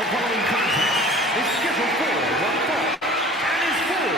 The following contest is scheduled for one fall and is for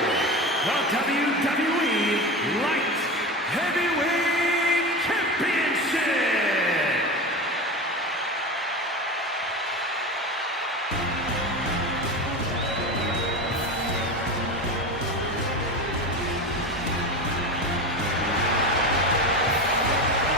the WWE Light Heavyweight Championship.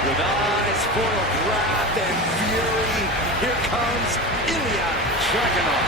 With eyes full of wrath and fury, here comes Ilya Dragunov.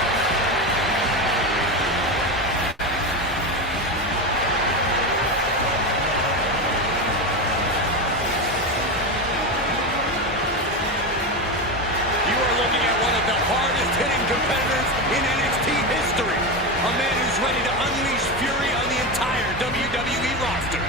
You are looking at one of the hardest-hitting competitors in NXT history. A man who's ready to unleash fury on the entire WWE roster.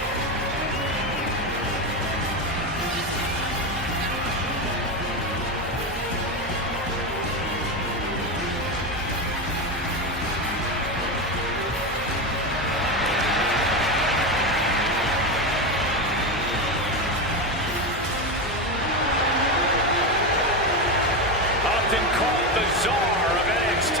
Often called the Czar of NXT.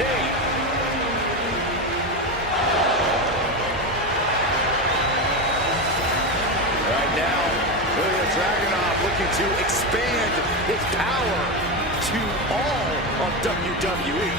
Right now, Ilya Dragunov looking to expand his power to all of WWE.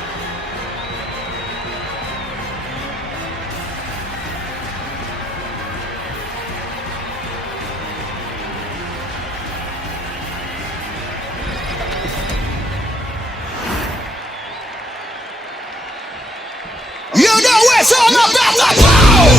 You know it's all about the power.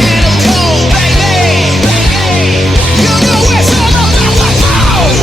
Adam Cole, baby. You know it's all about the power.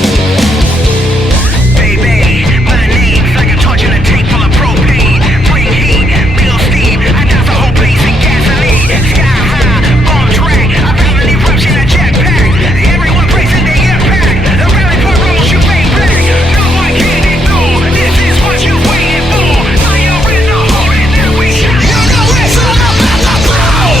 Baby, my name's like a torch in a tank full of propane. Bring heat, build steam. I douse the whole place in gasoline. Sky high, on track. I feel an eruption, a jetpack. Everyone bracing their impact. The rally for rules you ain't back. No one can ignore. This is what you waiting for. Fire in the hole and then we shine. You know it's all about the power.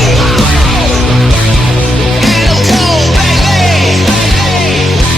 Adam Cole, baby.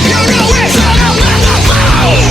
You know it's all about the power.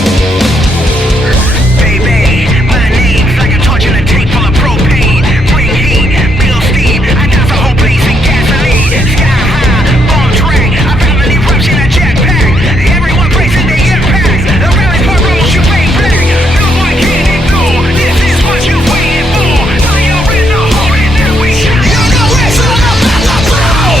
Baby, my name's like a torch in a tank full of propane. Bring heat, build steam. I douse the whole place in gasoline. Sky high, on track. I feel an eruption, a jetpack. Everyone bracing their impact. The rally for rules you ain't back. No one can ignore. This is what you waiting for. Fire in the hole and then we shine. You know it's all about the power.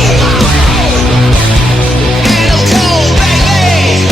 Adam Cole, baby.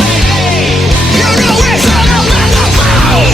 You know it's all about the power.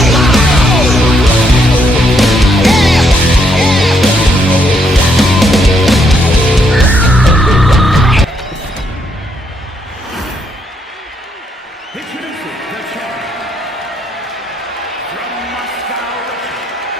Introducing the champion from Moscow, Russia,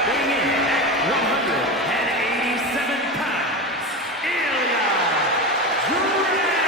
weighing in at 187 pounds, Ilya Dragunov.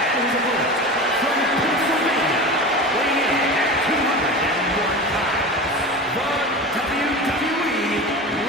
And his opponent from Pennsylvania, weighing in at 201 pounds, the WWE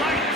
Light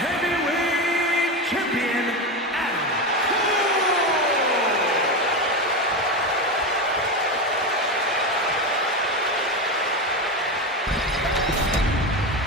Heavyweight Champion, Adam Cole.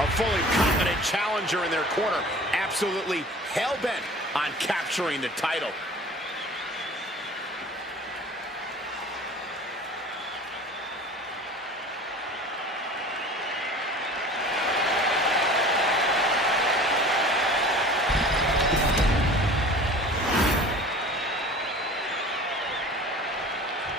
A fully confident challenger in their corner, absolutely hell-bent on capturing the title.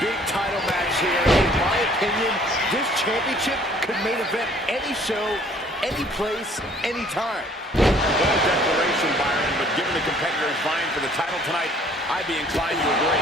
Big title match here. In my opinion, this championship could main event any show, any place, any time. Bold declaration, Byron, but given the competitors vying for the title tonight, I'd be inclined to agree.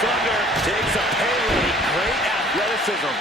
Goes under. Takes a Pele. Great athleticism.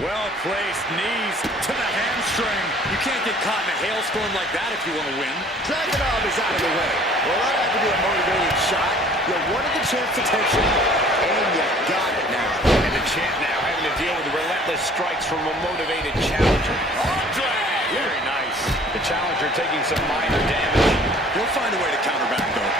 Well-placed knees to the hamstring. You can't get caught in a hailstorm like that if you want to win. Dragunov is out of the way. Well, that had to be a motivated shot. You wanted the champ's attention, and you got it now. And the champ now having to deal with the relentless strikes from a motivated challenger. Arm drag! Very nice. The challenger taking some minor damage. He'll find a way to counter back, though.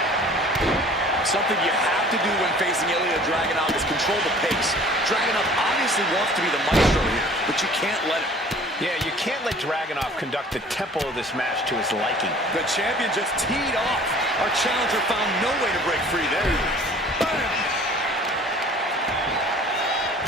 Something you have to do when facing Ilya Dragunov is control the pace. Dragunov obviously wants to be the maestro here, but you can't let him. Yeah, you can't let Dragunov conduct the tempo of this match to his liking. The champion just teed off. Our challenger found no way to break free there. Bam!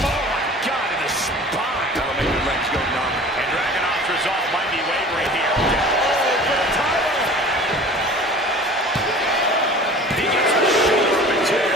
Oh, my God, in the spine. That'll make the legs go numb. And Dragunov's resolve might be wavering here. Oh, for the title! He gets the shoulder of it, too.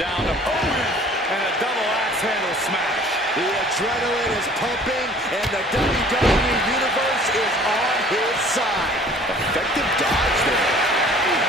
Down to Odin, and a double axe handle smash. The adrenaline is pumping, and the WWE Universe is on his side. Effective dodge there.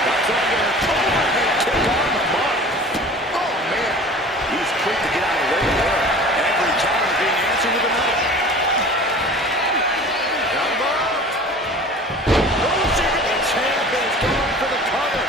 That's under. Overhead kick on the mark. Oh, man. He's quick to get out of the way there. Every counter being answered with another. Got him up. The champ is going for the cover.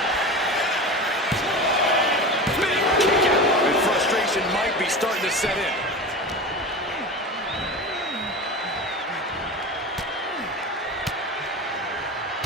Big kick out. And frustration might be starting to set in.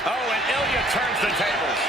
Oh, and Ilya turns the tables.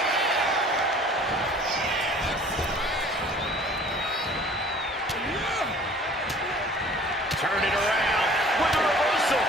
Turn it around with a reversal.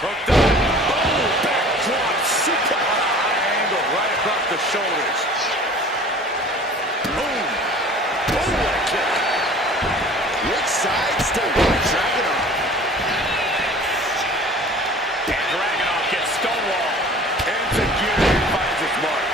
Hooked up. Boom! Backdrop super on a high angle right across the shoulders. Boom! Boom! What a kick. Which side step by Dragunov? And Dragunov gets stonewalled. Insecurity finds its mark.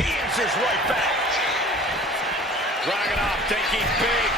He answers right back. Dragunov thinking big.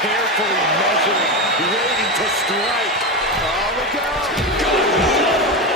Carefully measuring, waiting to strike. Oh, look out.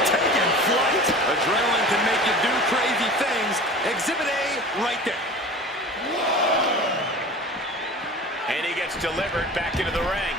Taking flight. Adrenaline can make you do crazy things. Exhibit A right there. And he gets delivered back into the ring.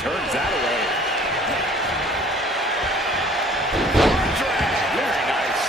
Turns that away. Arm drag. Very nice.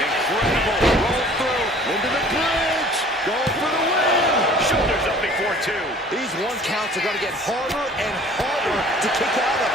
Incredible. Roll through. Into the bridge. Going for the win. Shoulders up before two. These one counts are going to get harder and harder to kick out of.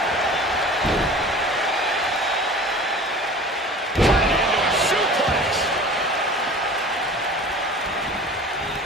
Turned into a suplex.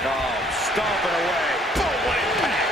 Oh, stomping away. Boom, what impact.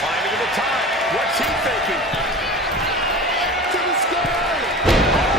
Climbing to the top. What's he thinking? To the sky. Oh,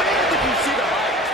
man, did you see the height?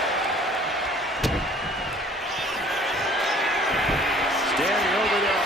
Standing over there.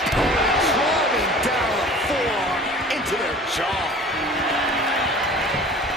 Driving down the forearm into their jaw.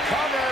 Cover.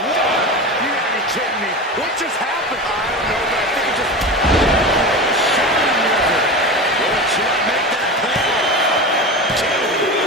What? You gotta be kidding me. What just happened? I don't know, but I think it just... Will the champ make that play? Two,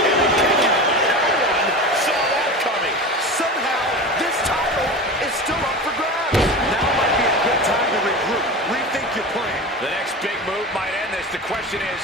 and the kick out. No one saw that coming. Somehow, this title is still up for grabs. Now might be a good time to regroup. Rethink your plan. The next big move might end this. The question is,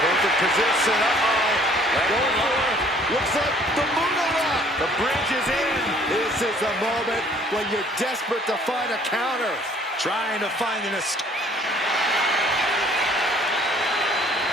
Perfect position. Going for it. Looks like the Muda lock. the bridge is in. This is the moment when you're desperate to find a counter. Trying to find an escape.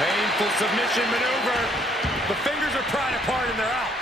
Painful submission maneuver. The fingers are pried apart and they're out.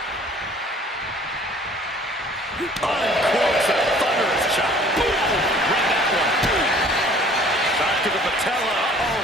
Uncorks a thunderous chop. Boom! Read that one. Shot to the patella. Uh-oh.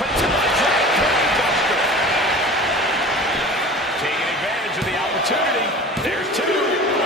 Patella drag. Brainbuster. Taking advantage of the opportunity. There's two.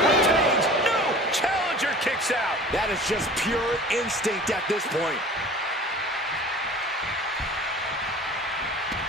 Retains. No! Challenger kicks out. That is just pure instinct at this point.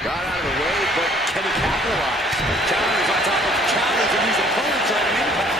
Got out of the way, but can he capitalize? Counters on top of counters, and these opponents are at an impact.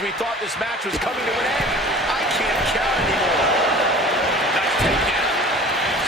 as we thought this match was coming to an end. I can't count anymore. Nice takedown.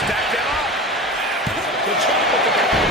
Stack them up. Good job with the ground.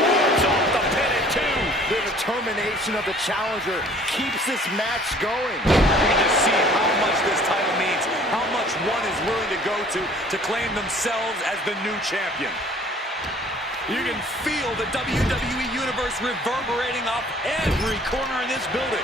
Wards off the pin at 2. The determination of the challenger keeps this match going. You can just see how much this title means, how much one is willing to go to claim themselves as the new champion. You can feel the WWE Universe reverberating off every corner in this building.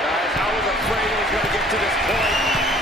Guys, I was afraid it was going to get to this point.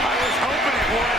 I was hoping it would.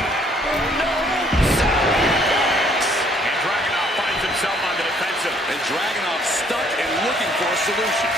No! And Dragunov finds himself on the defensive. And Dragunov stuck and looking for a solution.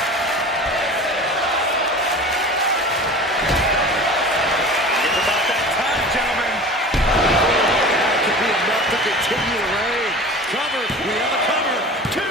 It's about that time, gentlemen. That could be enough to continue the reign. Cover, we have a cover. 2.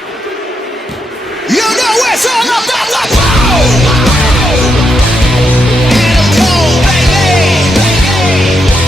You know it's all about the power. Adam Cole, baby.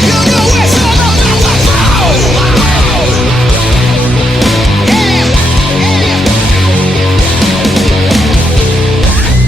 You know it's all about the power.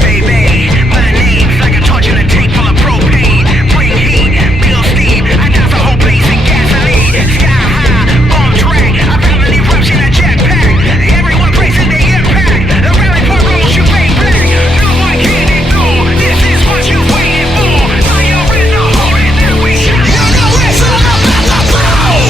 Baby, my name's like a torch in a tank full of propane. Bring heat, build steam. I douse the whole place in gasoline. Sky high, bomb track. I found an eruption, a jetpack. Everyone bracing the impact. The rally point rolls you fade back. No one can ignore. This is what you waited for. Fire in the hole and then we shine. You know it's all about the power.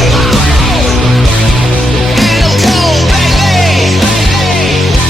Adam Cole, baby.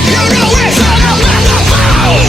You know it's all about the power.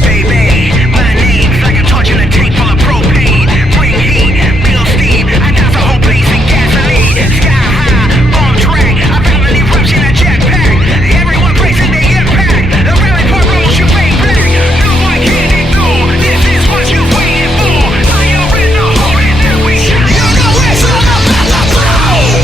Baby, my name's like a torch in a tank full of propane. Bring heat, build steam. I douse the whole place in gasoline. Sky high, bomb track. I found an eruption, a jetpack. Everyone bracing the impact. The rally point rolls you fade back. No one can ignore. This is what you waited for. Fire in the hole and then we shine. You know it's all about the power.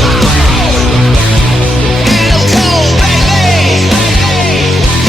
Adam Cole, baby.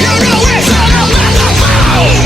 You know it's all about the power.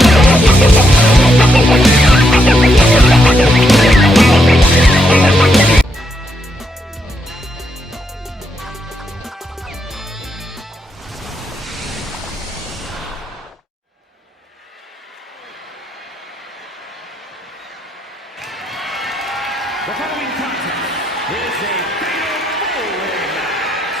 The following contest is a fatal four-way match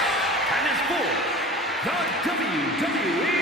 and is for the WWE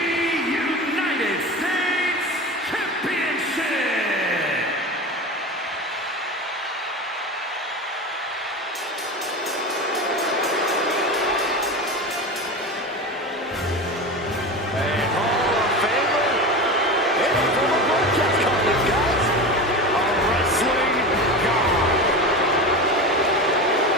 United States Championship.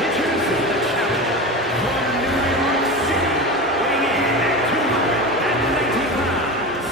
Introducing the challenger from New York City, weighing in at 290 pounds,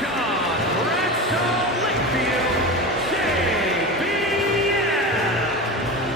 John Bradshaw Layfield, JBL.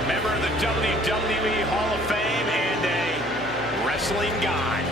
Member of the WWE Hall of Fame and a wrestling god.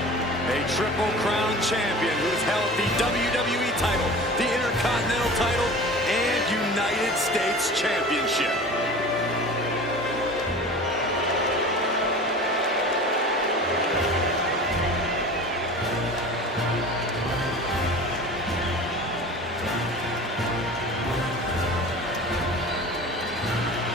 A Triple Crown champion who has held the WWE title, the Intercontinental title, and United States Championship.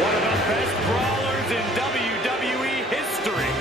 One of the best brawlers in WWE history.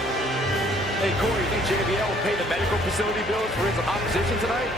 Hey, Corey, you think JBL will pay the medical facility bills for his opposition tonight?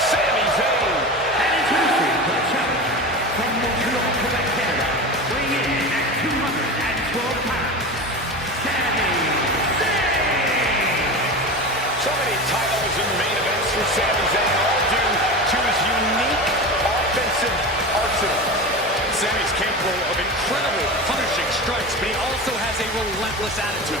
relentless attitude.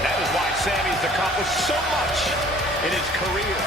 That is why Sammy's accomplished so much in his career.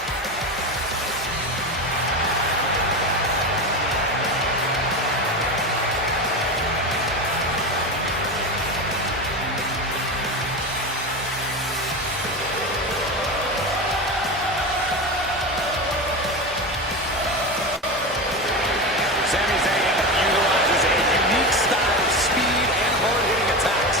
Sami Zayn utilizes a unique style of speed and hard-hitting attacks.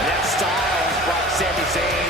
That style has brought Sami Zayn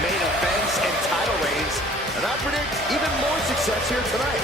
main events and title reigns, and I predict even more success here tonight.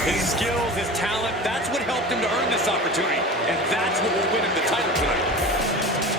His skills, his talent, that's what helped him to earn this opportunity. And that's what will win him the title tonight.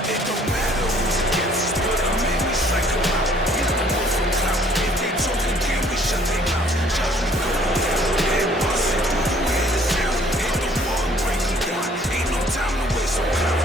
It don't matter who's against us, but I mean we cycle out. Get the one from clout. If they talking game, we shut their mouths. Judge me go down, head busting. You hear the sound, hit the wall and break them down. Ain't no time to waste on clout.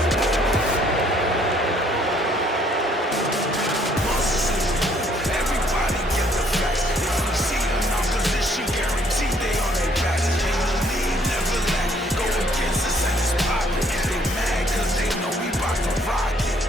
Monsters in the room, everybody get the facts. If we see an opposition, guaranteed they on their backs. Ain't no need, never lack. Go against us and it's poppin'. They mad cause they know we bout to rock it.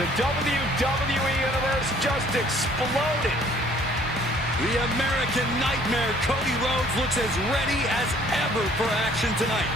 The WWE Universe just exploded. The American Nightmare, Cody Rhodes, looks as ready as ever for action tonight.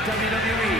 WWE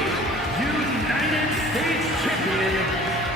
United States Champion,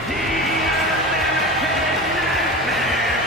the American Nightmare,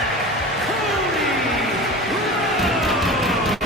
Cody Rhodes.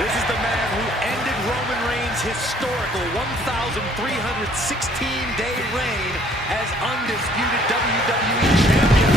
This is the man who ended Roman Reigns' historical 1,316-day reign as undisputed WWE champion.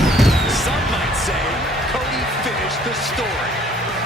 Some might say Cody finished the story.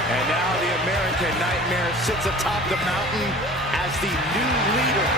And now the American Nightmare sits atop the mountain as the new leader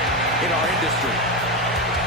in our industry.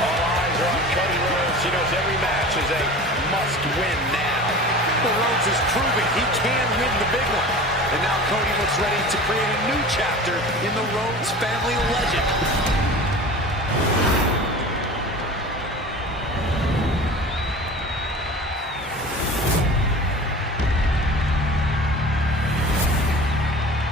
All eyes are on Cody Rhodes. He knows every match is a must-win now. Well, Rhodes is proving he can win the big one. And now Cody looks ready to create a new chapter in the Rhodes family legend.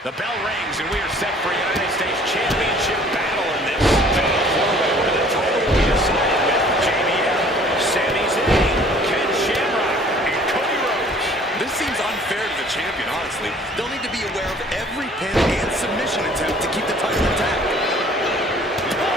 The bell rings, and we are set for a United States Championship battle in this fatal four-way where the title will be decided with JBL, Sami Zayn, Ken Shamrock, and Cody Rhodes. This seems unfair to the champion, honestly. They'll need to be aware of every pin and submission attempt to keep the title intact.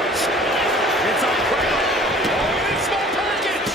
It's on Cradle. Oh, and a small package.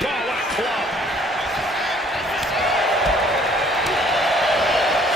Oh, what a club.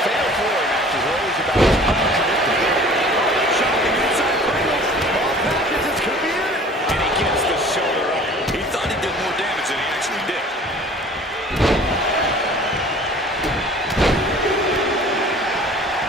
Fatal four-way match is always about as unpredictable. Oh, chopping inside Cradle. Small package, this could be it. And he gets the shoulder up. He thought he did more damage than he actually did.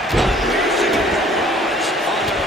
Unleashing a barrage on the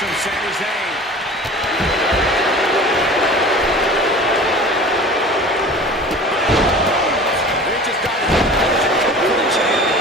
from Sami Zayn. They just got his attention. Kick for the champion.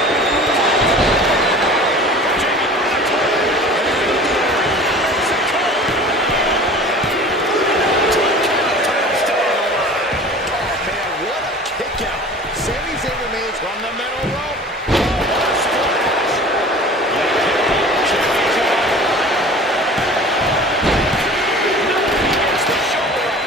Sami Zayn remains From the middle rope.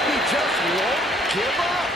he just won't give up.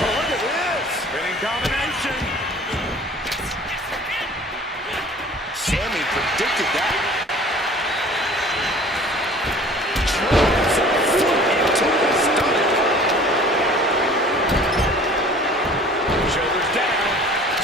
Oh, look at this. Spinning combination. Sami predicted that. Shoulders down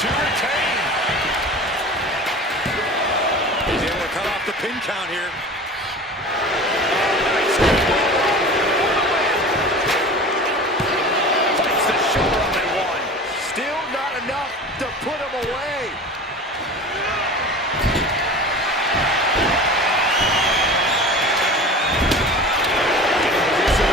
to retain. He's able to cut off the pin count here. Fights the shoulder up and one. Still not enough to put him away.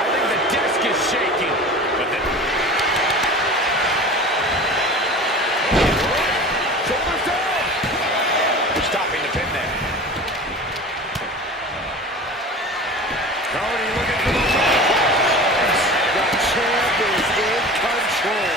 I think the desk is shaking. But then Shoulders down. stopping the pin there. Cody looking for the win. The champ is in control.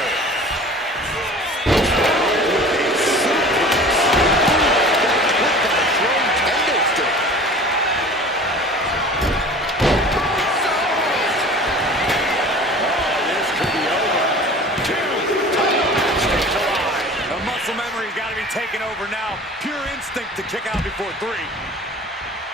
The muscle memory's got to be taken over now. Pure instinct to kick out before 3.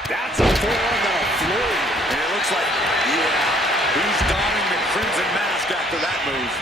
That's a forearm that'll floor you. And it looks like, yeah, he's donning the Crimson Mask after that move.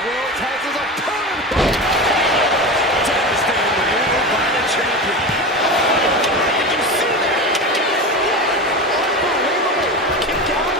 Rhodes has his opponent. Devastating maneuver by the champion. Did you see that? Unbelievable. Kick out.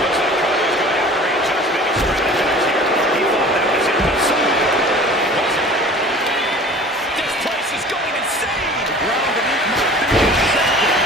Looks like Cody's going to have to readjust, maybe strategize here. He thought that was it, but somehow it wasn't. This place is going insane. Ground beneath my feet is shaking.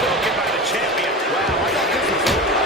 Broken by the champion. Wow, I thought this was over.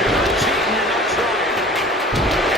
You're not cheating, you're not trying.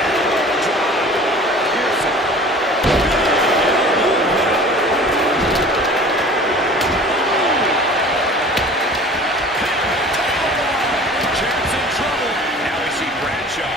Champ's in trouble. Now we see Bradshaw.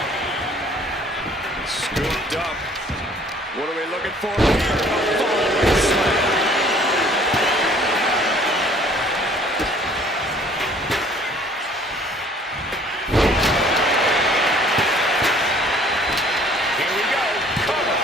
Scooped up. What are we looking for here? A following slam. Here we go. Cover.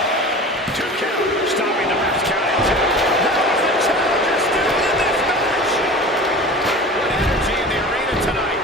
2 count. Stopping the ref's count at 2. How is the challenger still in this match? What energy in the arena tonight.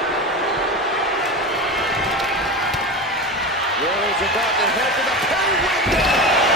Rhodes about to head to the pay window.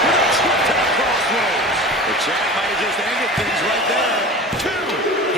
With a trip to the crossroads. The champ might have just ended things right there. 2.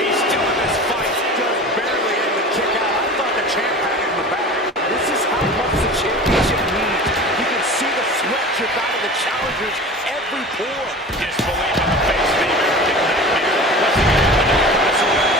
He's still in this fight. Just barely able to kick out. I thought the champ had it in the bag. This is how much the championship means. You can see the sweat drip out of the challengers every pore. Disbelief on the face of the American Nightmare. What's he going to have to pass away?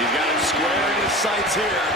He's got him square in his sights here.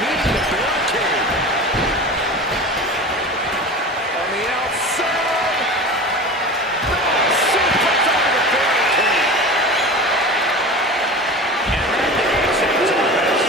Meeting the barricade. On the outside. Suplex over the barricade. And that defeats Zayn's offense.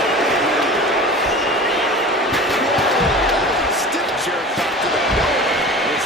Stiff jerk back to the nose. His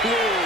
clue.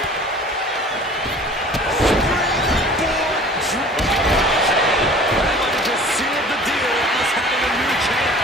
That might have just sealed the deal on us having a new champ.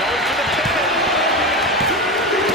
Going for the pin.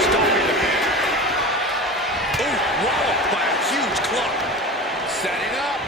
Stopping the pin. Oh, walloped by a huge club. Setting up.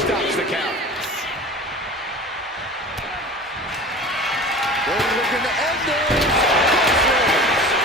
Stops the count. They're looking to end this.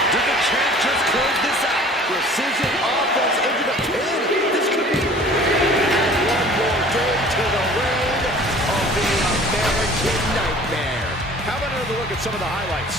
Did the champ just close this out? Precision offense into the pin. This could be. Add one more day to the reign of the American Nightmare. How about another look at some of the highlights?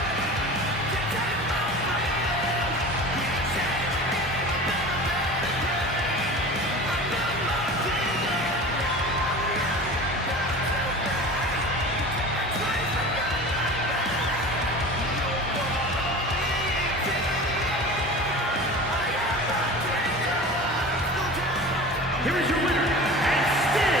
Here is your winner, and still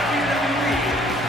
WWE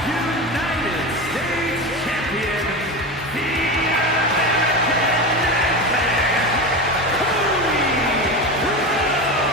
United States Champion, the American Nightmare, Cody Rhodes.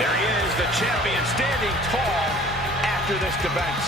There he is, the champion, standing tall after this defense.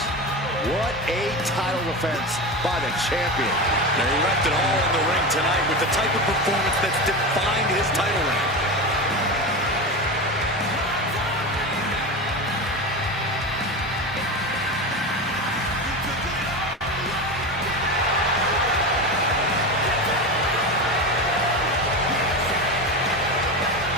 What a title defense by the champion. He left it all in the ring tonight with the type of performance that's defined his title reign.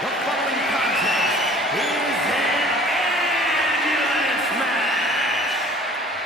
The following contest is an ambulance match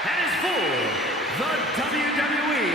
and is for the WWE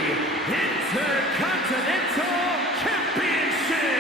Intercontinental Championship.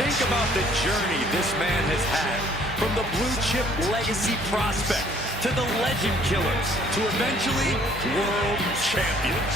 Think about the journey this man has had, from the blue chip legacy prospect to the legend killers to eventually world champions.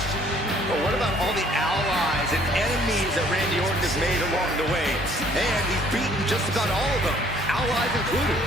But what about all the allies and enemies that Randy Orton has made along the way? And he's beaten just about all of them, allies included.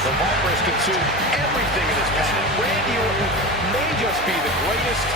The Viper has consumed everything in his path. Randy Orton may just be the greatest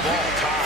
of all time.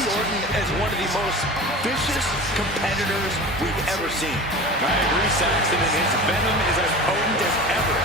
Randy Orton as one of the most vicious competitors we've ever seen. I agree, Saxton, and his venom is as potent as ever.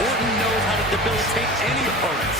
Orton knows how to debilitate any opponent.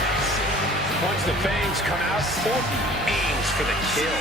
Once the fangs come out, Orton aims for the kill.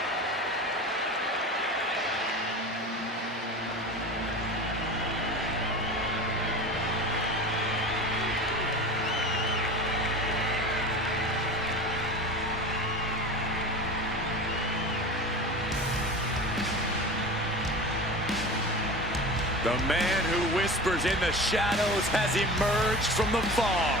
The man who whispers in the shadows has emerged from the fog.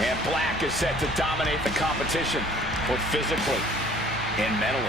And Black is set to dominate the competition, both physically and mentally.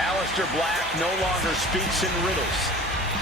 Aleister Black no longer speaks in riddles.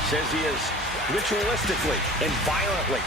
Says he has ritualistically and violently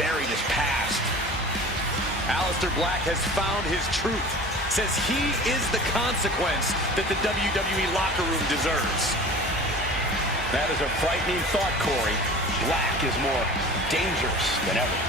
buried his past. Aleister Black has found his truth. Says he is the consequence that the WWE locker room deserves. That is a frightening thought, Corey. Black is more dangerous than ever.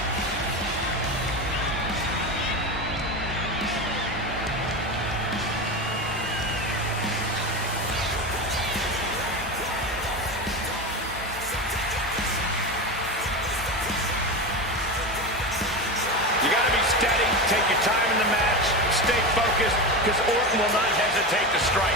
Take your time in the match, stay focused, because Orton will not hesitate to strike.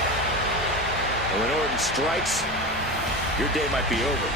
And when Orton strikes, your day might be over.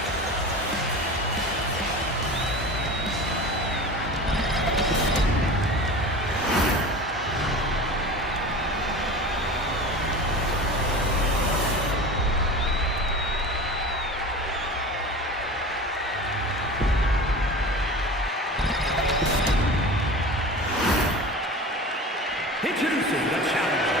Introducing the challenger.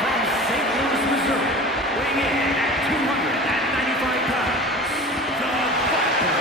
From St. Louis, Missouri, weighing in at 295 pounds, the Viper,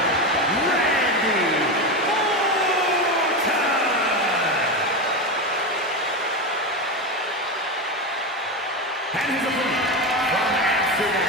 Randy Orton! And his opponent, from Amsterdam,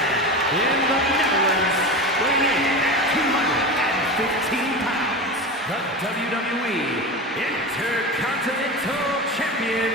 in the Netherlands, weighing in at 215 pounds, the WWE Intercontinental Champion,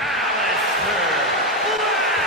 Aleister Black!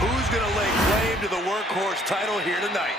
Who's going to lay claim to the workhorse title here tonight?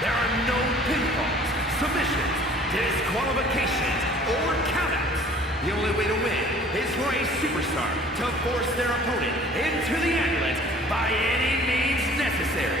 There are no pinfalls, submissions, disqualifications, or countouts. The only way to win is for a superstar to force their opponent into the ambulance by any means necessary.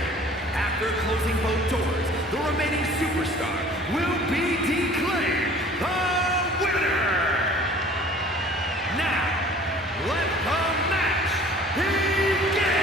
After closing both doors, the remaining superstar will be declared the winner. Now, let the match begin!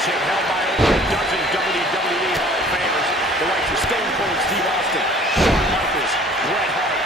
Held by over a dozen WWE Hall of Famers, the likes of Stone Cold Steve Austin, Shawn Michaels, Bret Hart.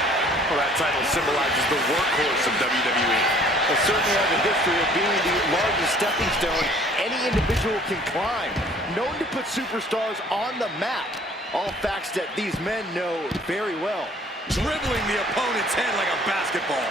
Well, that title symbolizes the workhorse of WWE. It certainly has a history of being the largest stepping stone any individual can climb. Known to put superstars on the map. All facts that these men know very well. Dribbling the opponent's head like a basketball.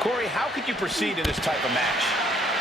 Corey, how could you proceed in this type of match?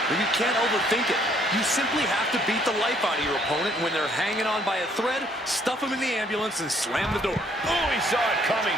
And you can't overthink it. You simply have to beat the life out of your opponent. When they're hanging on by a thread, stuff them in the ambulance and slam the door. Oh, he saw it coming.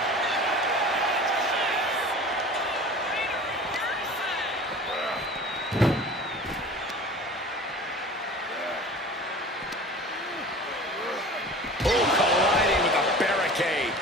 Oh, colliding with a barricade.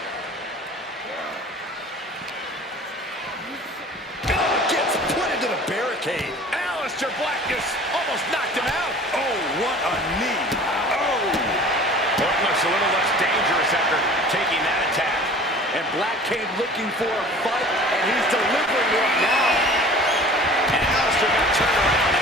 Gets put into the barricade. Aleister Black just almost knocked him out. Oh, what a knee. Oh! Well, it looks a little less dangerous after taking that attack. And Black came looking for a fight, and he's delivering one now. And Aleister got turned around.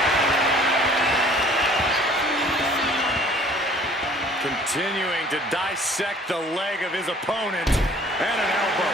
Continuing to dissect the leg of his opponent. And an elbow.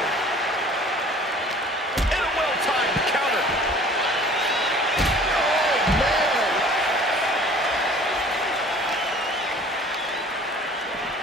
And a well-timed counter.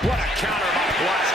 What a counter by Black.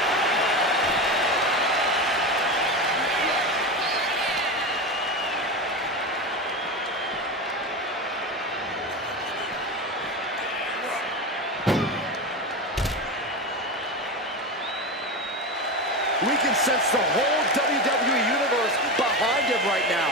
We can sense the whole WWE Universe behind him right now.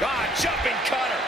God, jumping cutter.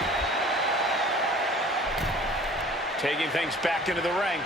Taking things back into the ring.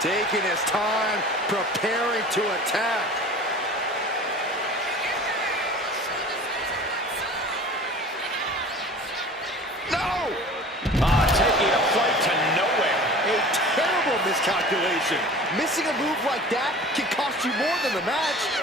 Taking his time, preparing to attack. No! Taking a flight to nowhere. A terrible miscalculation. Missing a move like that can cost you more than the match.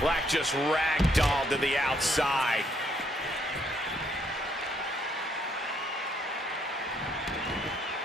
Black just ragdolled to the outside.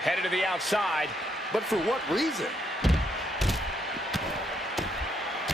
Headed to the outside. But for what reason?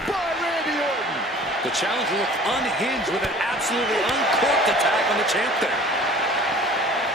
By Randy Orton. The challenger looked unhinged with an absolutely uncorked attack on the champ there.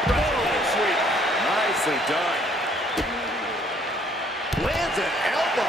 Oh, sweet. Nicely done. Lands an elbow.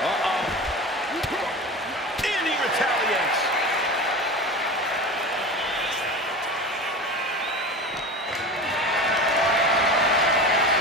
Uh-oh. And he retaliates.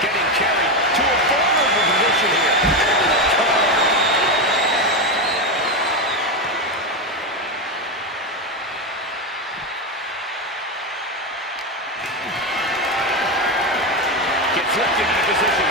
Getting carried to a vulnerable position here. Into the cover. Gets lifted into position.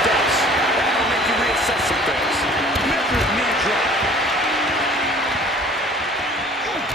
Steps. That'll make you reassess some things. Measured knee drop.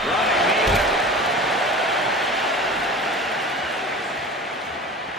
Running knee there.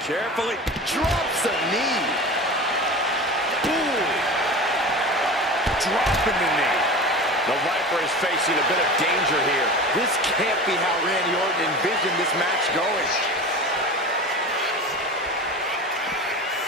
Carefully drops a knee. Boom. Dropping the knee. The Viper is facing a bit of danger here. This can't be how Randy Orton envisioned this match going.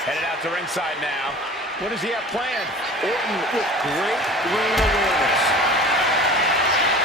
Headed out to ringside now. What does he have planned? Orton with great ring awareness.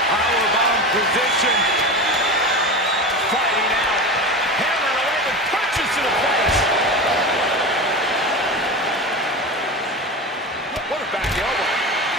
Powerbomb position. Fighting out. Hammering away with punches to the face. What a back elbow.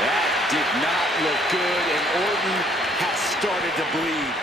That did not look good, and Orton has started to bleed.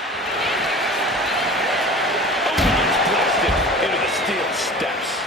Oh, he's blasted into the steel steps.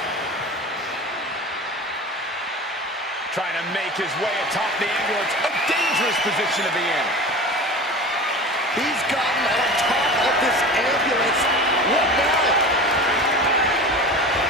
Trying to make his way atop the ambulance. A dangerous position to be in. He's gotten on top of this ambulance. What now?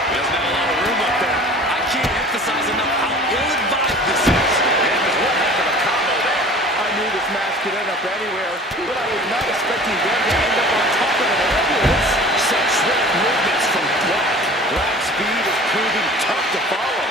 He doesn't have a lot of room up there. I can't emphasize enough how ill-advised this is. And there's one heck of a combo there. I knew this match could end up anywhere, but I was not expecting them to end up on top of an ambulance. Such swift movements from Black. Black's speed is proving tough to follow.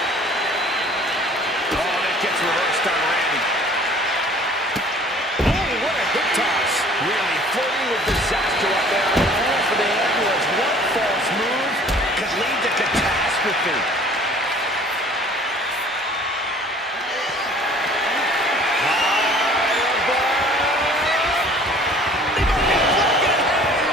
Oh, that gets reversed on Randy. Oh, what a hip toss. Really flirting with disaster up there. All for the ambulance. One false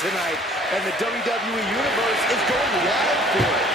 tonight, and the WWE Universe is going wild for it.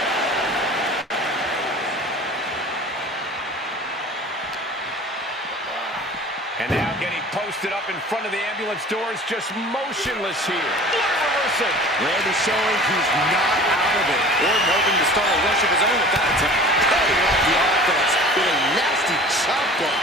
And now getting posted up in front of the ambulance doors, just motionless here. Reversal. Randy showing he's not out of it. Orton hoping to start a rush of his own with that attack. Cutting off the offense with a nasty chop block.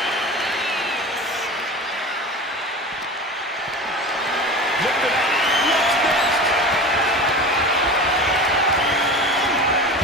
Lift it up. What's next?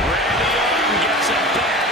Randy Orton gets it back.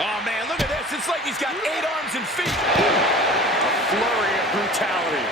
Oh, man, look at this. It's like he's got 8 arms and feet. A flurry of brutality.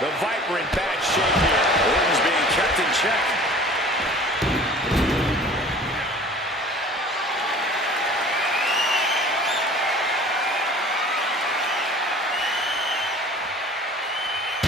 The Viper in bad shape here. Orton's being kept in check.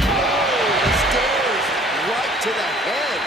Oh, the stairs right to the head.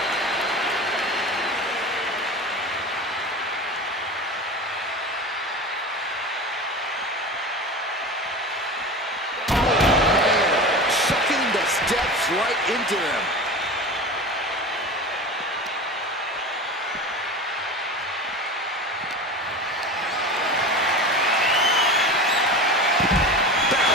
Chucking the steps right into them.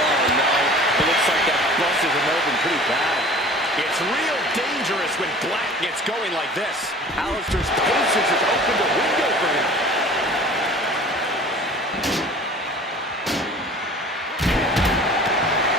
Oh, no. It looks like that busted him open pretty bad. It's real dangerous when Black gets going like this. Alistair's patience has opened a window for him.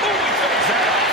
Oh, he fades that off.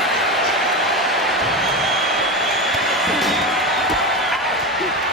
Ow,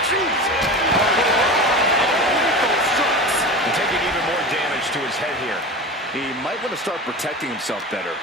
jeez. Lethal strikes. And taking even more damage to his head here. He might want to start protecting himself better.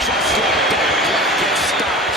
Just like that, Black gets stopped.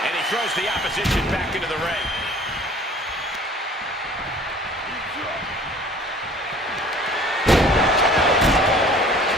And he throws the opposition back into the ring.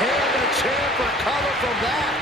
Can the champ recover from that?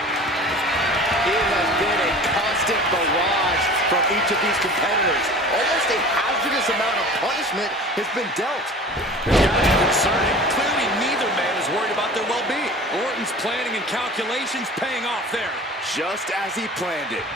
It has been a constant barrage from each of these competitors. Almost a hazardous amount of punishment has been dealt. It's gotta be concerning. Clearly, neither man is worried about their well-being. Orton's planning and calculations paying off there. Just as he planned it.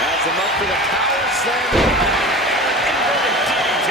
Has him up for the power slam. Inverted DDT.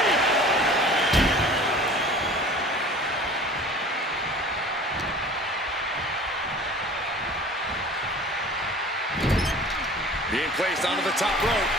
Being placed onto the top rope.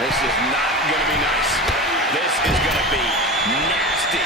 This is not going to be nice. This is going to be nasty.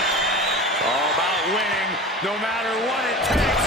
All about winning, no matter what it takes.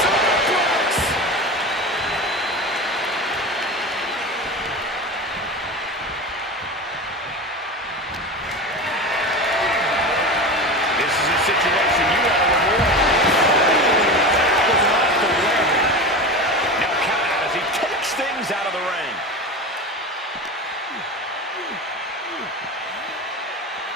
Superplex! This is a situation you want to reward. Now count out as he kicks things out of the ring.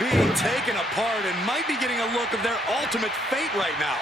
Being taken apart and might be getting a look of their ultimate fate right now.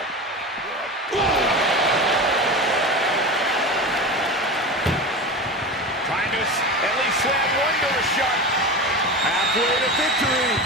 Trying to at least slam one door shut. Halfway to victory.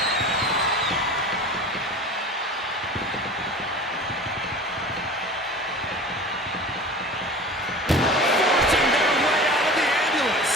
Forcing their way out of the ambulance.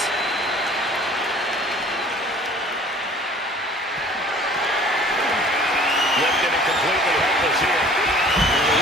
Lifted and completely helpless here.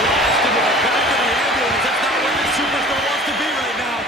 Lost into the back of the ambulance. That's not where this superstar wants to be right now.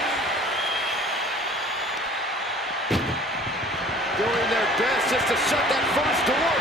Doing their best just to shut that first door.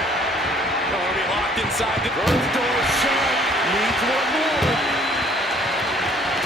Already locked inside the First door shut. Needs one more.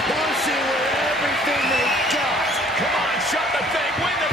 Pushing with everything they got. Come on, shut the thing. Win the...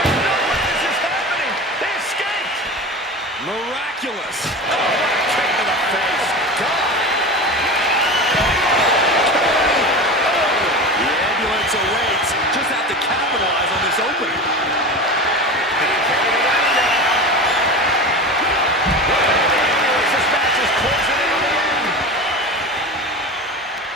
There's no way this is happening. They escaped.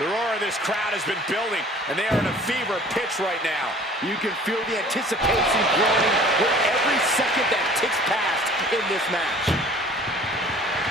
The roar of this crowd has been building, and they are in a fever pitch right now. You can feel the anticipation growing with every second that ticks past in this match.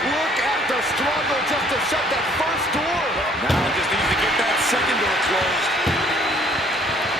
Look at the struggle just to shut that first door. Now just needs to get that second door closed.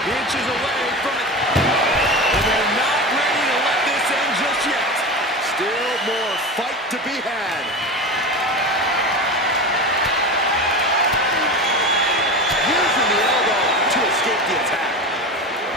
Inches away from it. And they're not ready to let this end just yet. Still more fight to be had. Using the elbow to escape the attack.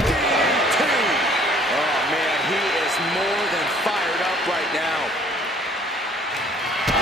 DDT. Oh, man, he is more than fired up right now.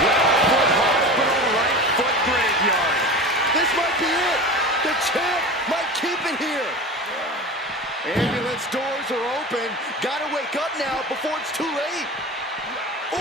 Left foot hospital, right foot graveyard. This might be it. The champ might keep it here. Ambulance doors are open. Gotta wake up now before it's too late. Ooh.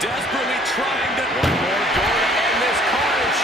Desperately trying to... One more door to end this carnage.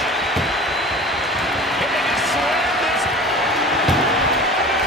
And they just slammed this.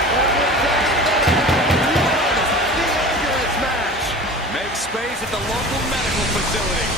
And with that, they have won the ambulance match. Make space at the local medical facility.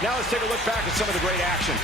Now let's take a look back at some of the great action.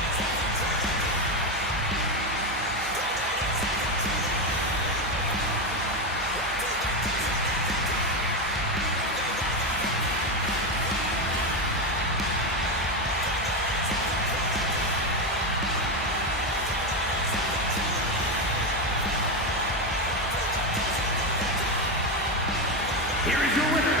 Here is your winner,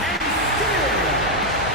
and still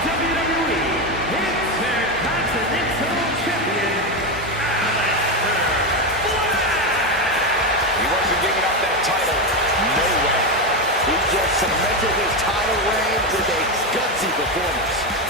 WWE Intercontinental Champion, Aleister Black! He wasn't giving up that title. No way. He just cemented his title reign with a gutsy performance.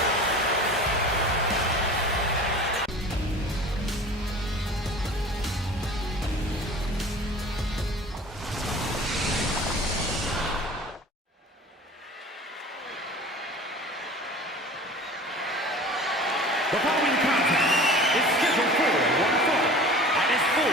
The following contest is scheduled for one fall and is for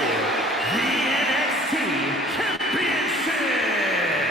the NXT Championship.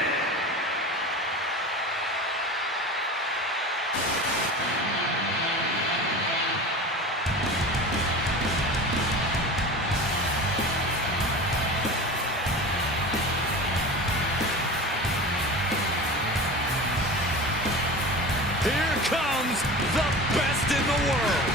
Here comes the best in the world.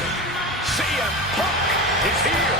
CM Punk is here.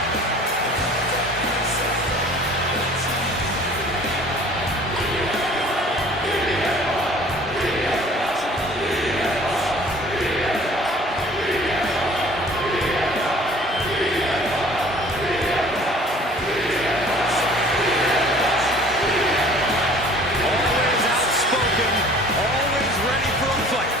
Always outspoken, always ready for a fight.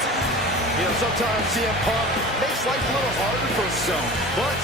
You know, sometimes CM Punk makes life a little harder for himself, but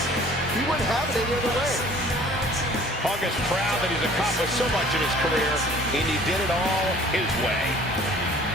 he wouldn't have it any other way. Punk is proud that he's accomplished so much in his career, and he did it all his way.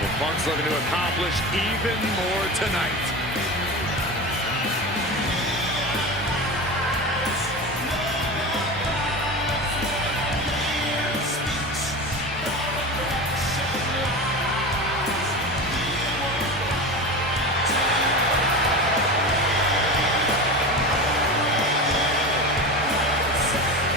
Well, Punk's looking to accomplish even more tonight.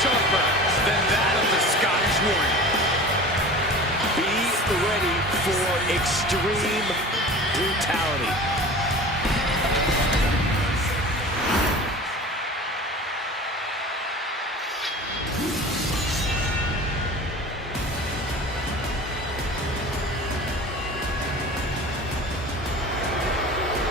Sharper than that of the Scottish Warrior. Be ready for extreme brutality.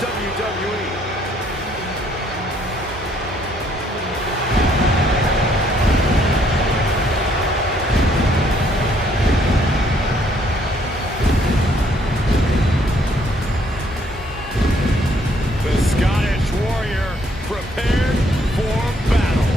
WWE. The Scottish Warrior prepared for battle.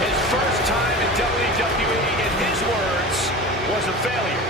His first time in WWE, in his words, was a failure.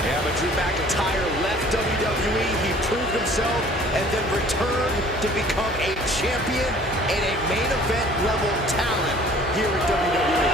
Yeah, but Drew McIntyre left WWE, he proved himself, and then returned to become a champion and a main event level talent here at WWE.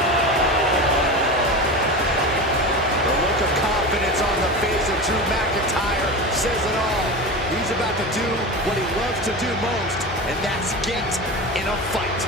The look of confidence on the face of Drew McIntyre says it all. He's about to do what he loves to do most, and that's get in a fight.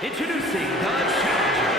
Introducing the challenger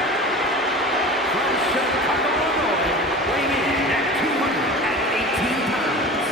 from Chicago, Illinois, weighing in at 218 pounds,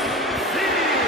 CM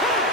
Punk.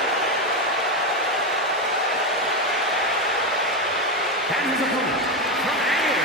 And his opponent from Ayr,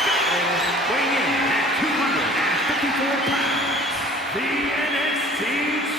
Scotland, weighing in at 254 pounds, the NXT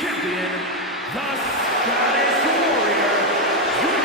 champion, the Scottish Warrior, Drew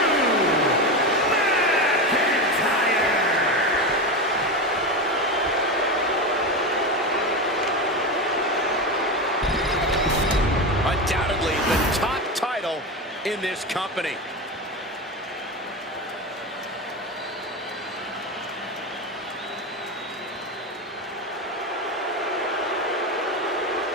Undoubtedly the top title in this company.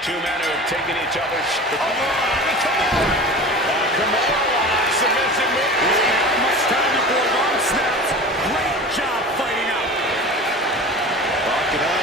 Two men who have taken each other's... Kimura submissive move. How much time before his arm snaps? Great job fighting out. Lock it up.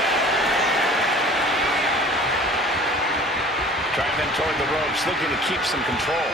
Driving toward the ropes, looking to keep some control.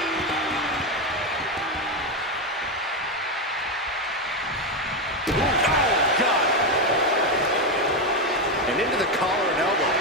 Oh, God. And into the collar and elbow.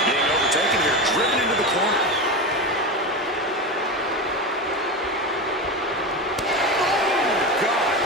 Being overtaken here, driven into the corner. Oh, God.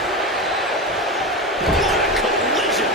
What a collision.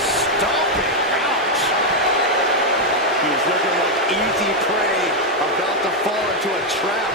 Stomping. Ouch. He's looking like easy prey, about to fall into a trap.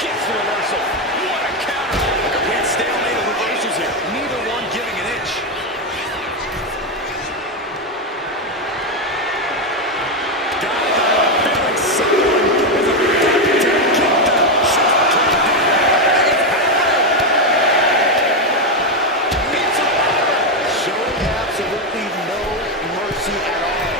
Gets the reversal. What a counter. A complete stalemate of reversals here. Neither one giving an inch. Showing absolutely no mercy at all.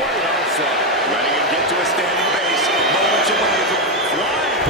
What an onslaught. Letting him get to a standing base. Moments away from flying.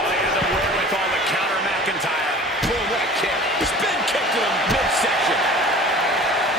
Oh, he had the wherewithal to counter McIntyre. Boom, what a kick. Spin kick to the midsection.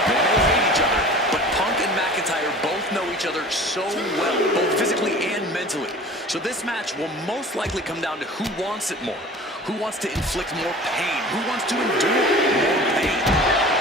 They hate each other, but Punk and McIntyre both know each other so well, both physically and mentally. So this match will most likely come down to who wants it more. Who wants to inflict more pain? Who wants to endure more pain?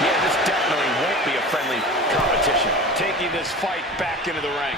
Yeah, this definitely won't be a friendly competition. Taking this fight back into the ring.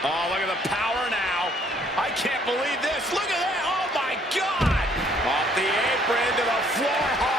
Oh, look at the power now. I can't believe this. Look at that. Oh, my God. Off the apron to the floor hard.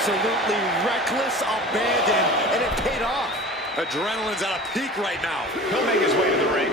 Absolutely reckless abandon, and it paid off. Adrenaline's at a peak right now. He'll make his way to the ring.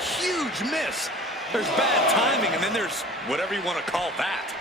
huge miss. There's bad timing, and then there's whatever you want to call that.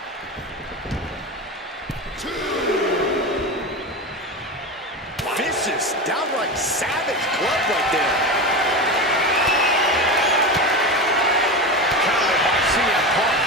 Vicious, downright savage glove right there. Countered by CM Punk.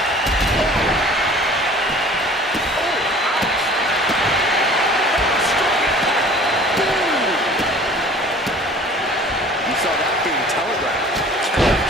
You saw that being telegraphed.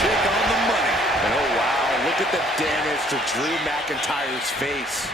Kick on the money. And oh wow, look at the damage to Drew McIntyre's face.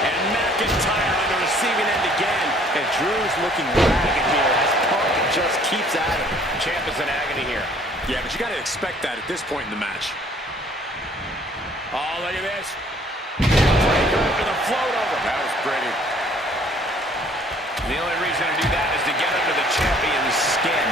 And McIntyre on the receiving end again. And Drew's looking ragged here as Punk just keeps at him. Champ is in agony here. Yeah, but you got to expect that at this point in the match. Oh, look at this. Breaker after the float over. That was pretty. The only reason to do that is to get under the champion's skin.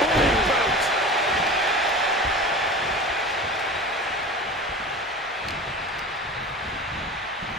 Boom, boot.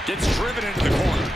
Gets driven into the corner.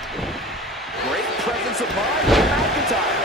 Great presence of mind from McIntyre.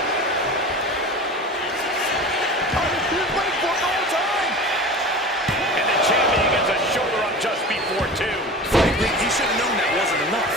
Oh, he's waiting for it the whole time. And the champion gets a shoulder up just before 2. Frankly, he should have known that wasn't enough.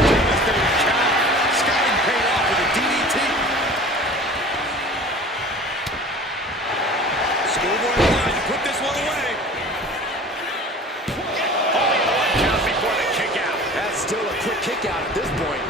Devastating count. Scouting paid off with a DDT. Schoolboy line to put this one away. Only 1 count before the kick out. That's still a quick kick out at this point.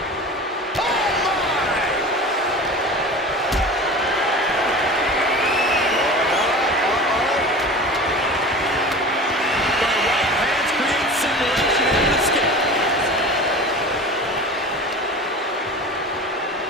The right hands create separation and an escape.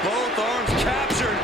Both arms captured,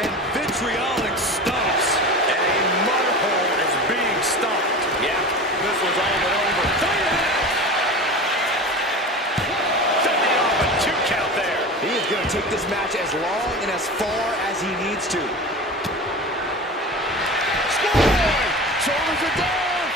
and vitriolic stomps. And a mud hole is being stomped. Yeah, this was all but over. Sending off a 2 count there. He is going to take this match as long and as far as he needs to. Schoolboy! Shoulders are down!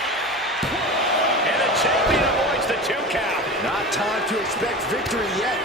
And the champion avoids the 2 count. Not time to expect victory yet.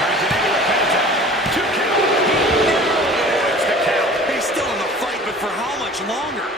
Turns it into a pentagon. 2 count. He avoids the count. He's still in the fight, but for how much longer?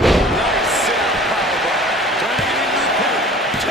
Nice sit-up powerbomb. Turning it into a pin. 2.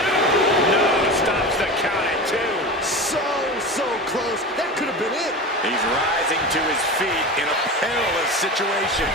No, stops the count at 2. So close. That could have been it. He's rising to his feet in a perilous situation.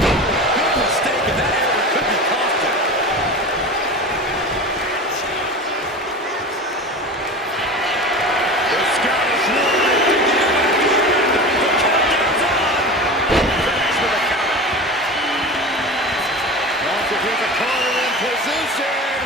Big mistake, and that error could be costly. The Scottish Warrior thinking it might be the end. The countdown's on. Finish with a counter. Also, here's a corner in position.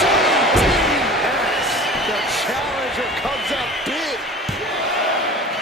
GTS. The challenger comes up big.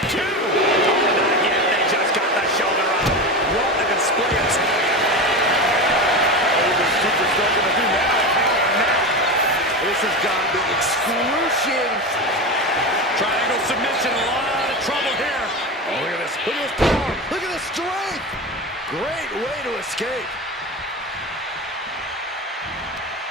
2. Oh, not yet. They just got the shoulder up. What a display of strength. What is the superstar going to do now? This has got to be excruciating. Triangle submission, a lot of trouble here. Oh, look at this. Look at this power. Look at this strength. Great way to escape.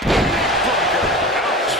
Ouch.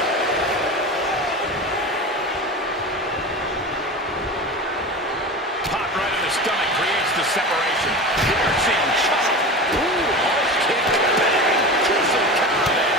Pot right in the stomach creates the separation. Piercing chop. Ooh, harsh kick. Bang. Gruesome counter there.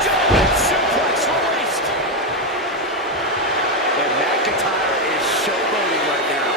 German suplex released. And McIntyre is showboating right now.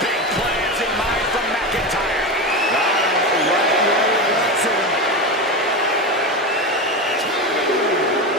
Big plans in mind from McIntyre. Right where he wants him.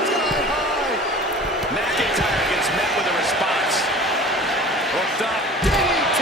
Sky high. McIntyre gets met with a response. Hooked up. DDT.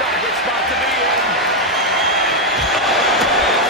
Not a good spot to be in.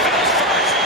Face first.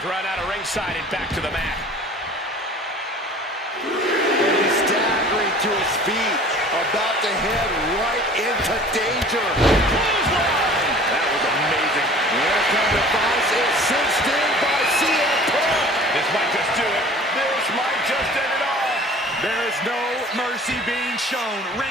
Thrown out of ringside and back to the mat. And he's staggering to his feet. about to head right into danger. That was amazing. Here comes the boss is cinched in by CM Punk. This might just do it. This might just end it all. There's no mercy being shown. Rick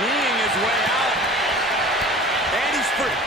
kneeing his way out. And he's free.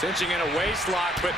Cinching in a waist lock, but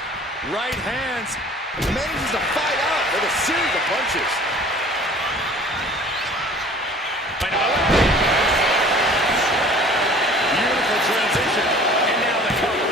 right hands. Manages to fight out with a series of punches. Beautiful transition. And now the cover.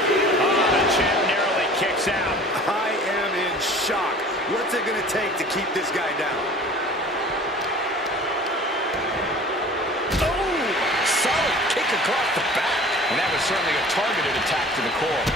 The champ narrowly kicks out. I am in shock. What's it going to take to keep this guy down? Oh! Solid kick across the back. And that was certainly a targeted attack to the core.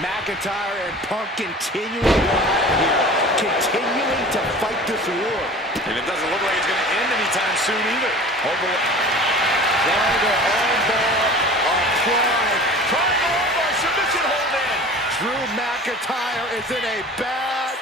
McIntyre and Punk continuing on here, continuing to fight this war. And it doesn't look like it's going to end anytime soon either. Trying to armbar, applied. Triangle armbar, submission hold in. Drew McIntyre is in a bad...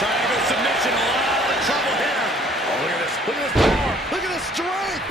Triangle submission, a lot of trouble here. Oh, look at this. Look at this power. Look at this strength.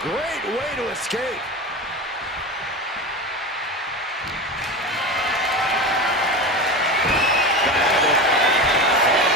Great way to escape.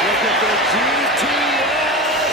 Look at the GTS.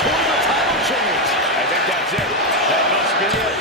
Toward the title change. I think that's it. That must be it.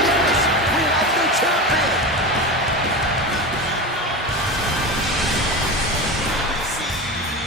Yes, we have the champion.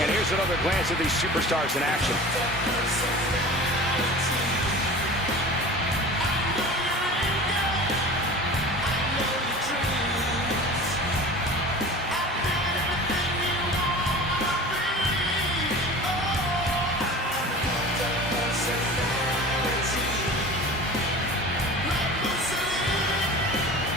And here's another glance at these superstars in action.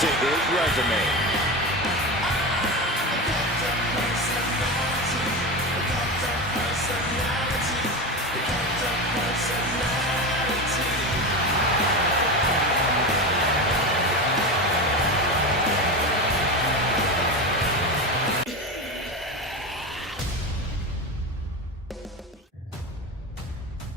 to his resume.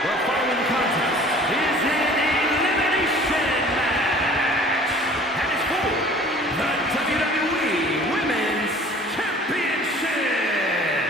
The following contest is an elimination match and is for the WWE Women's Championship.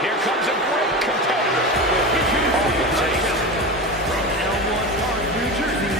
Here comes a great competitor with all the taste. From Elmwood Park, New Jersey,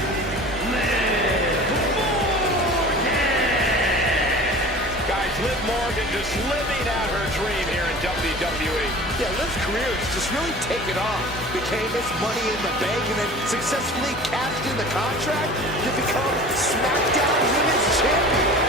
Liv Morgan just living out her dream here in WWE. Yeah, Liv's career has just really taken off. Became Miss Money in the Bank and then successfully cashed in the contract to become SmackDown Women's Champion.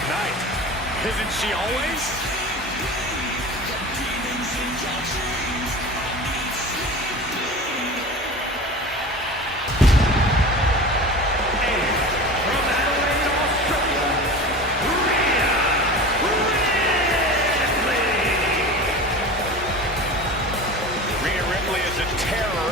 tonight. Isn't she always?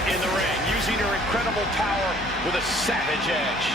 In the ring, using her incredible power with a savage edge.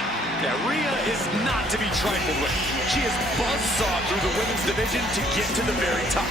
Yeah, Rhea is not to be trifled with. She has buzzsawed through the women's division to get to the very top.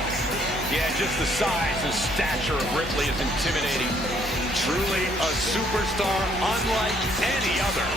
Yeah, just the size and stature of Ripley is intimidating. Truly a superstar unlike any other.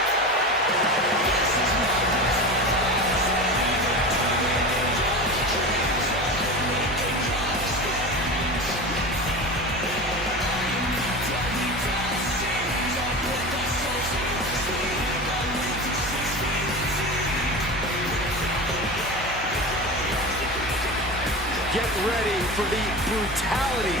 Get ready for the brutality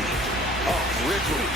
of Ripley.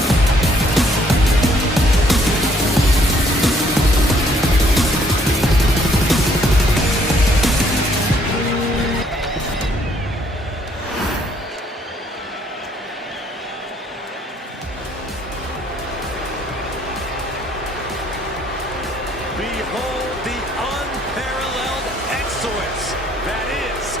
Behold the unparalleled excellence that is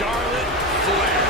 Charlotte Flair.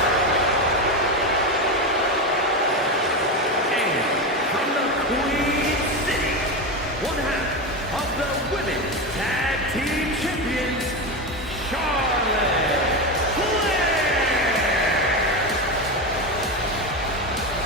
And from the Queen City, one half of the Women's Tag Team Champions, Charlotte Flair.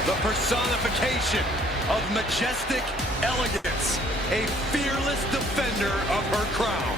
The personification of majestic elegance, a fearless defender of her crown.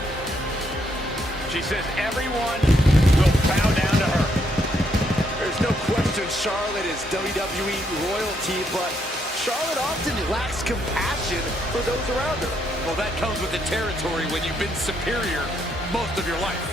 She says everyone will bow down to her. There's no question Charlotte is WWE royalty, but Charlotte often lacks compassion for those around her. Well, that comes with the territory when you've been superior most of your life.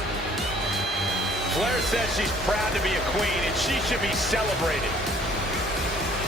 Flair says she's proud to be a queen and she should be celebrated.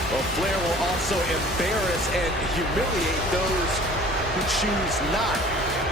Well, Flair will also embarrass and humiliate those who choose not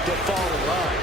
to fall in line.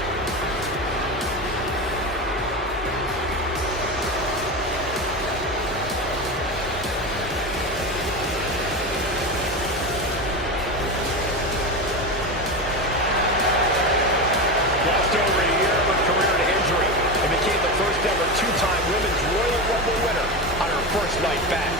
Just over a year of her career to injury and became the first ever two-time Women's Royal Rumble winner on her first night back.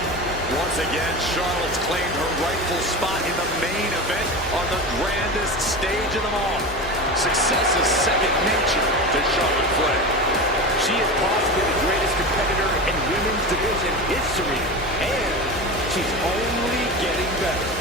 Once again, Charlotte's claimed her rightful spot in the main event on the grandest stage of them all. Success is second nature to Charlotte Flair. She is possibly the greatest competitor in women's division history, and she's only getting better.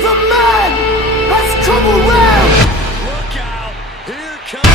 The man has come around! Look out! Here comes...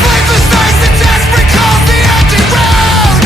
Life is nice and desperate calls the empty road!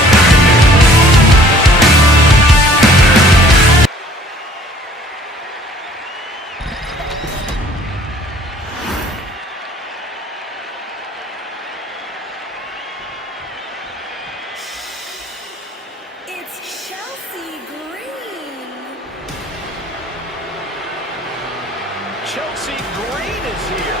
Chelsea Green is here.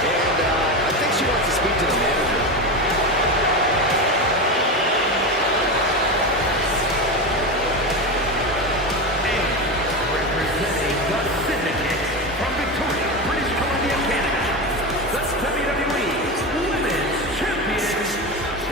And I think she wants to speak to the manager. Representing the Syndicate from Victoria, British Columbia, Canada, the WWE Women's Champion,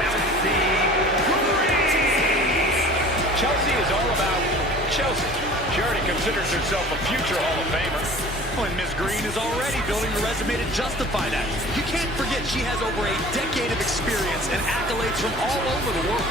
Chelsea Green. Chelsea is all about Chelsea. She already considers herself a future Hall of Famer. Well, and Ms. Green is already building a resume to justify that. You can't forget she has over a decade of experience and accolades from all over the world.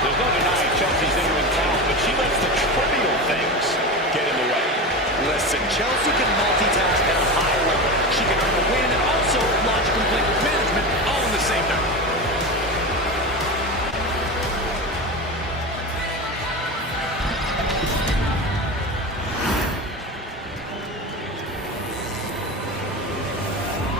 There's no denying Chelsea's in-ring talent, but she lets the trivial things get in the way. Listen, Chelsea can multitask at a high level. She can earn a win and also launch complete with management all in the same night.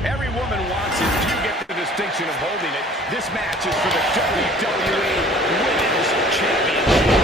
Every woman wants it. Few get the distinction of holding it. This match is for the WWE Women's Championship.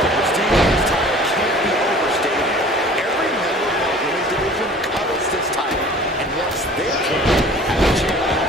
The prestige of this title can't be overstated. Every member of the women's division covets this title and wants their team as a champion.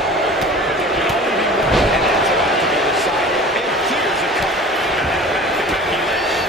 But there can only be one, and that's about to be decided. And here's a cover. And now back to Becky Lynch.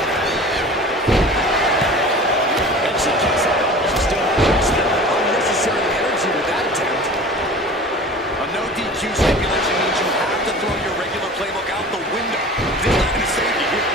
And she kicks out. She still has to expend unnecessary energy with that attempt. A no DQ stipulation means you have to throw your regular playbook out the window. This is not going to save you here.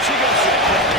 She goes to the corner.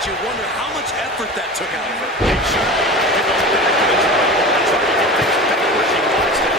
but you wonder how much effort that took out of her. And sure, to go back to the drawing board and try to get things back where she wants them.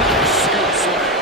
Nice scoop slam.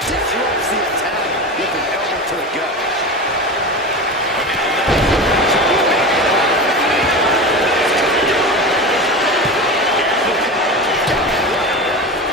Disrupts the attack with an elbow to the gut.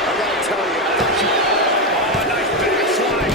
I gotta tell you, I thought you... Oh, nice backslide.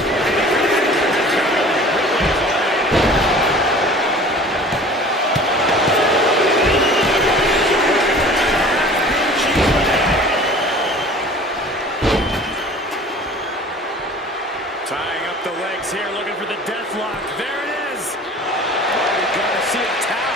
Tying up the legs here, looking for the death lock. There it is. Are we gonna see a tap?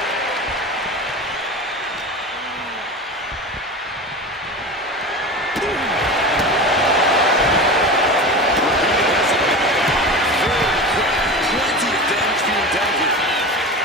Plenty of damage being done here.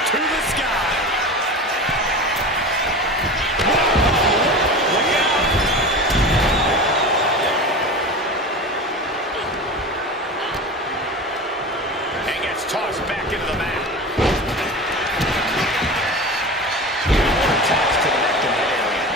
To the sky. And gets tossed back into the mat. More attacks to the neck and head area.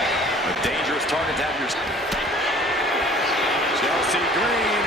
A dangerous target to have your... Chelsea Green.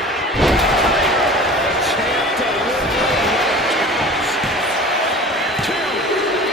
The champ delivering when it counts.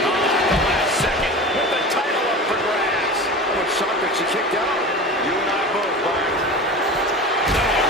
The last second with the title up for grabs. I'm shocked that she kicked out. You and I both, Byron.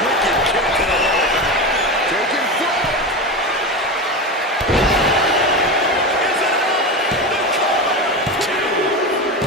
Wicked kick to the lower back. Taking flight.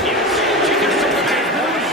Yes, she can still remain one.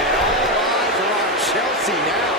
And all eyes are on Chelsea now.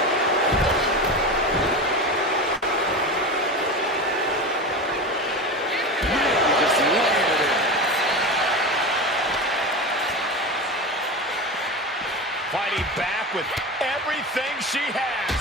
Really just landed it. Fighting back with everything she has.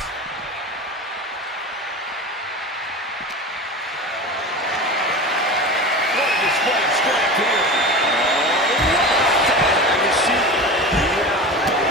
What a display of strength here.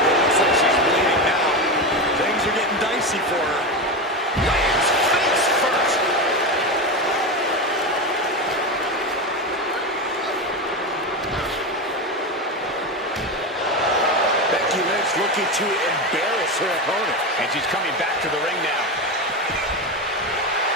Looks like she's bleeding now. Things are getting dicey for her. Lands face first. Becky Lynch looking to embarrass her opponent. And she's coming back to the ring now.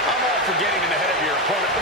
I'm all for getting in the head of your opponent.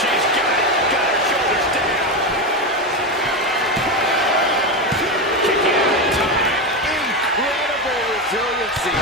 She's got her shoulders down. Kicking out in time. Incredible resiliency.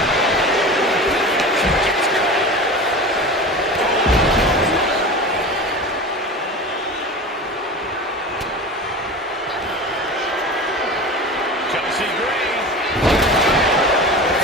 She gets caught. Chelsea Green.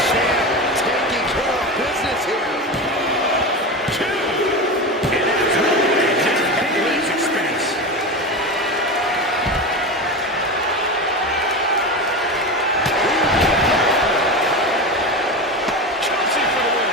Champ taking care of business here. Two. And that's really at Becky Lynch's expense. Chelsea for the win.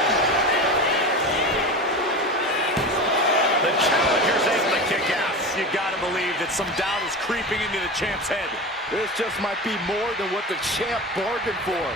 The challenger's able to kick out. You gotta believe that some doubt is creeping into the champ's head. This just might be more than what the champ bargained for.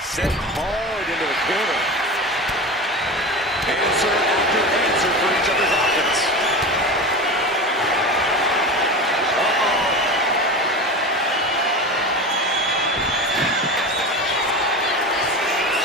Set hard into the corner. Answer after answer for each other's offense.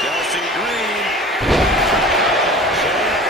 Chelsea Green.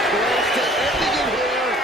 Close to ending it here.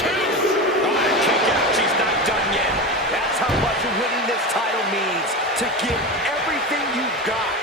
Kick out. She's not done yet. That's how much winning this title means. To give everything you've got.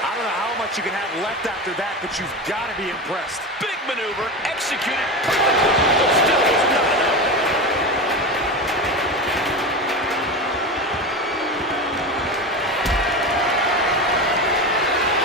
I don't know how much you can have left after that, but you've got to be impressed. Big maneuver executed perfectly, but still was not enough.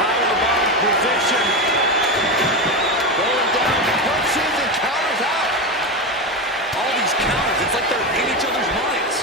High the bomb position. Going down, punches and counters out. All these counters, it's like they're in each other's minds.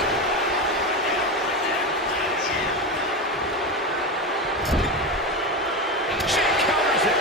She counters it.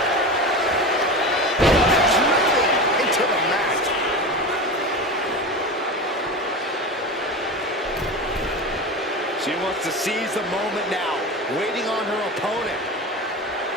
to seize the moment now, waiting on her opponent.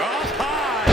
Up high.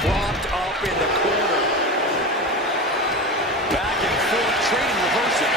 Propped up in the corner. Back and forth, trading reversal.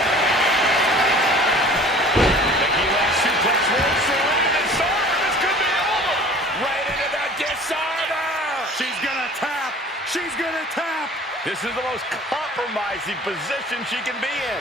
Becky Lynch suplex rolls for a disarmer. This could be over. Right into the disarmer. She's gonna tap. She's gonna tap. This is the most compromising position she can be in.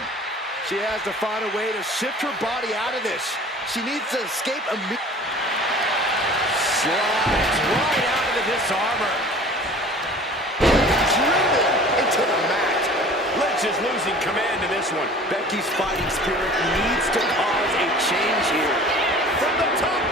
She has to find a way to shift her body out of this. She needs to escape immediately. Slides right out of the disarmer. Driven into the mat. Lynch is losing command in this one. Becky's fighting spirit needs to cause a change here. From the top.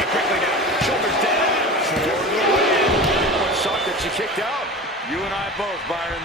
And quickly now, shoulders down. For the win. One shocked that she kicked out. You and I both, Byron.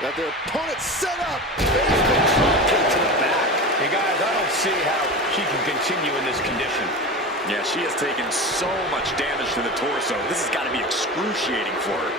Got their opponent set up. Basement drop kick to the back. Hey guys, I don't see how she can continue in this condition. Yeah, she has taken so much damage to the torso. This has got to be excruciating for her.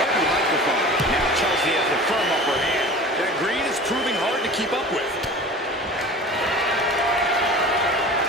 Heavy microphone. Now Chelsea has the firm upper hand. That Green is proving hard to keep up with.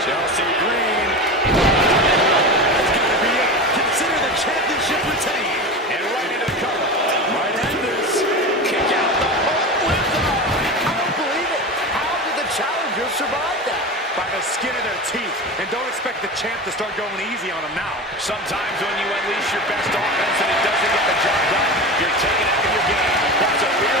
Chelsea Green. That's got to be it. Consider the championship retained. And right into the cover. Might end this. Kick out the hook with the... I don't believe it. How did the challenger survive that? By the skin of their teeth. And don't expect the champ to start going easy on them now. Sometimes when you unleash your best offense and it doesn't get the job done, you're taken out of your game. That's a real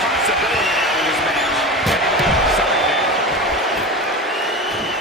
possibility now in this match. Ready to be outside now.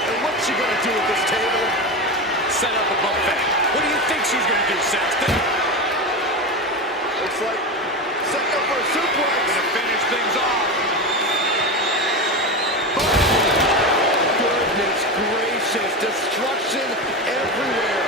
And what's she gonna do at this table? Set up a buffet. What do you think she's going to do, Saxton? Looks like setting up for a suplex. To finish things off. Goodness gracious, destruction everywhere.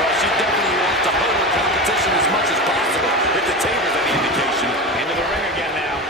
Well, she definitely wants to hurt her competition as much as possible. If the table's any indication. Into the ring again now.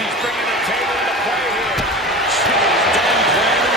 She's bringing the table into play here. She is done playing.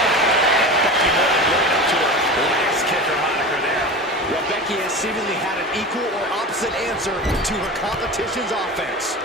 Becky more than lived up to her last kicker moniker there. Well, Becky has seemingly had an equal or opposite answer to her competition's offense.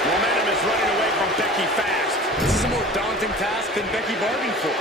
Momentum is running away from Becky fast. This is a more daunting task than Becky bargained for.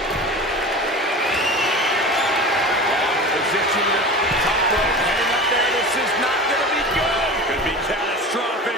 Position top rope, heading up there. This is not going to be good. Could be catastrophic.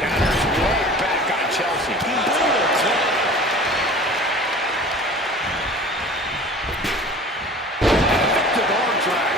Counters right back on Chelsea. Effective arm drag.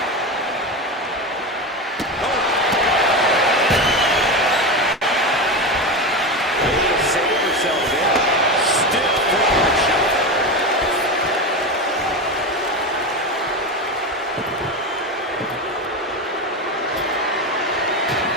Able to save herself there. Stiff forward shot.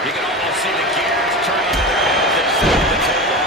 You can almost see the gears turning in their head as they set up the table.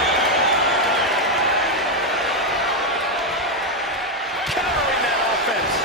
Countering that offense.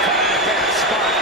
Caught in a bad spot.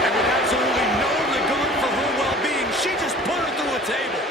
And with absolutely no regard for her well-being, she just put her through a table.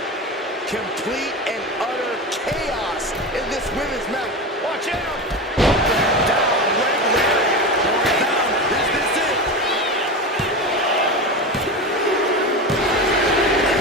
Complete and utter chaos in this women's match. Watch out. Down, leg lariat. Going down. Is this it?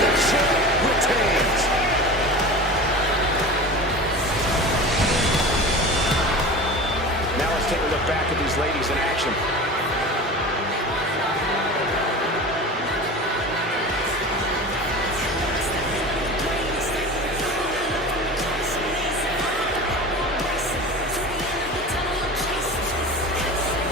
The champ retains. Now let's take a look back at these ladies in action.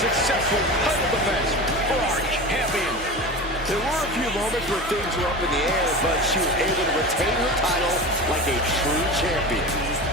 successful title defense for our champion. There were a few moments where things were up in the air, but she was able to retain her title like a true champion.